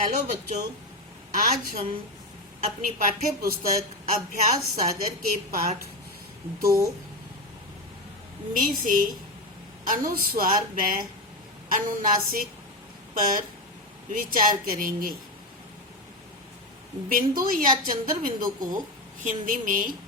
Hello बच्चों, आज हम अपनी पाठ्य पुस्तक अभ्यास सागर के पाठ 2 में से अनुस्वार व अनुनासिक पर विचार करेंगे। बिंदु या चंद्र बिंदु को हिंदी में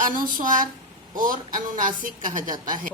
अनुस्वार और अनुनासिक कहा जाता है।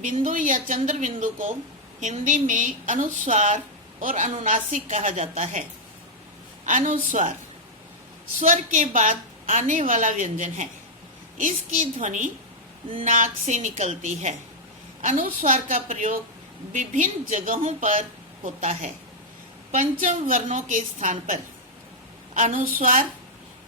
बिंदु या चंद्र बिंदु को हिंदी में अनुस्वार और अनुनासिक कहा जाता है। अनुस्वार स्वर के बाद आने वाला व्यंजन है। इसकी ध्वनि नाक से निकलती है। अनुस्वार का प्रयोग विभिन्न जगहों पर होता है। पंचम वर्णों के स्थान पर अनुस्वार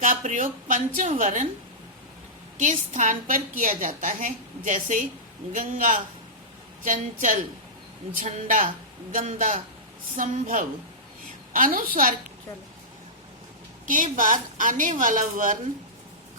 का प्रयोग पंचम वर्ण के स्थान पर किया जाता है, जैसे गंगा, चंचल, झंडा, गंदा, संभव। अनुस्वार के बाद आने वाला वर्ण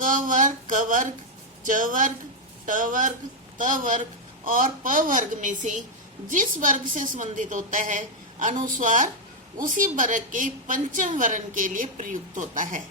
क वर्ग, क वर्ग, च वर्ग, ट वर्ग, त वर्ग और प वर्ग में से जिस वर्ग से संबंधित होता है, अनुस्वार उसी वर्ग के पंचम वर्ण के लिए प्रयुक्त होता है।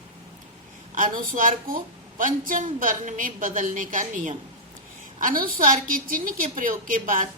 अनुस्वार को पंचम वर्ण में बदलने का नियम। अनुस्वार के चिन्ह के प्रयोग के बाद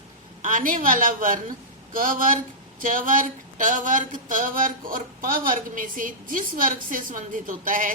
आने वाला वर्ण क वर्ग, च वर्ग, ट वर्ग, त वर्ग और प वर्ग में से जिस वर्ग से संबंधित होता है,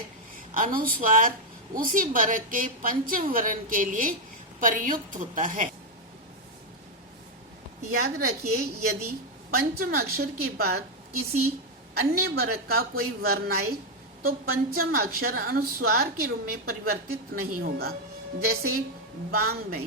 अनुस्वार उसी वर्ग के पंचम वर्ण के लिए प्रयुक्त होता है। याद रखिए, यदि पंचम अक्षर के बाद किसी अन्य वर्ग का कोई वर्ण आए तो पंचम अक्षर अनुस्वार के रूप में परिवर्तित नहीं होगा, जैसे वाङ्मय,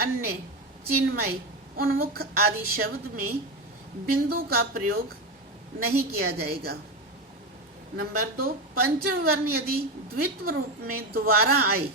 अन्य, चिन्मय, उन्मुख आदि शब्द में बिंदु का प्रयोग नहीं किया जाएगा। नंबर 2, पंचम वर्ण यदि द्वित्व रूप में दोबारा आए,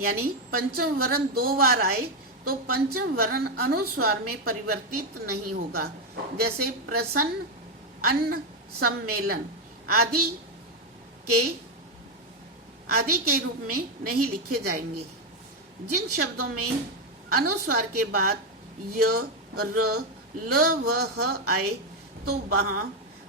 यानी पंचम वर्ण 2 बार आए, तो पंचम वर्ण अनुस्वार में परिवर्तित नहीं होगा, जैसे प्रसन्न, अन्न, सम्मेलन आदि के रूप में नहीं लिखे जाएंगे। जिन शब्दों में अनुस्वार के बाद य, र, ल व ह आए तो वहां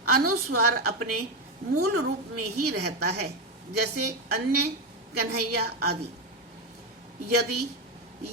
अनुस्वार अपने मूल रूप में ही रहता है, जैसे अन्य, कन्हैया आदि। यदि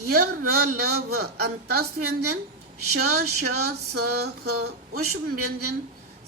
य, र, ल व अंतस्थ व्यंजन श, श, स, ह ऊष्म व्यंजन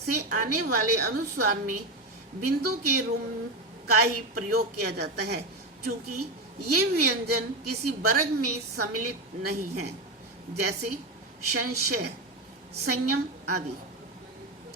से आने वाले अनुस्वार में बिंदु के रूप का ही प्रयोग किया जाता है, चूंकि ये व्यंजन किसी वर्ग में सम्मिलित नहीं है, जैसे संशय, संयम आदि।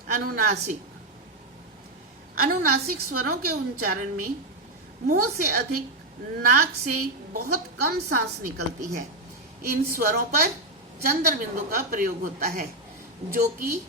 अनुनासिक अनुनासिक स्वरों के उच्चारण में मुंह से अधिक नाक से बहुत कम सांस निकलती है। इन स्वरों पर चंद्र बिंदु का प्रयोग होता है, जो कि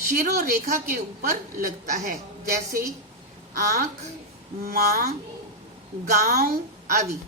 शिरोरेखा के ऊपर लगता है, जैसे आंख, मां, गांव आदि।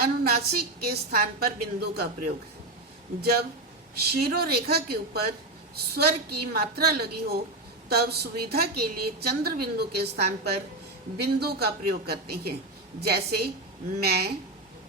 अनुनासिक के स्थान पर बिंदु का प्रयोग। जब शिरोरेखा के ऊपर स्वर की मात्रा लगी हो, तब सुविधा के लिए चंद्र बिंदु के स्थान पर बिंदु का प्रयोग करते हैं, जैसे मैं,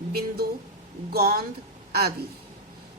बिंदु, गोंद आदि।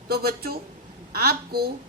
तो बच्चों, आपको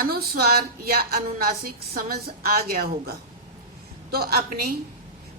अनुस्वार या अनुनासिक समझ आ गया होगा। तो अपने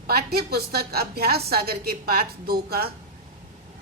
पाठ्य पुस्तक अभ्यास सागर के पाठ 2 का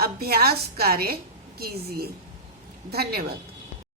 अभ्यास कार्य कीजिए। धन्यवाद।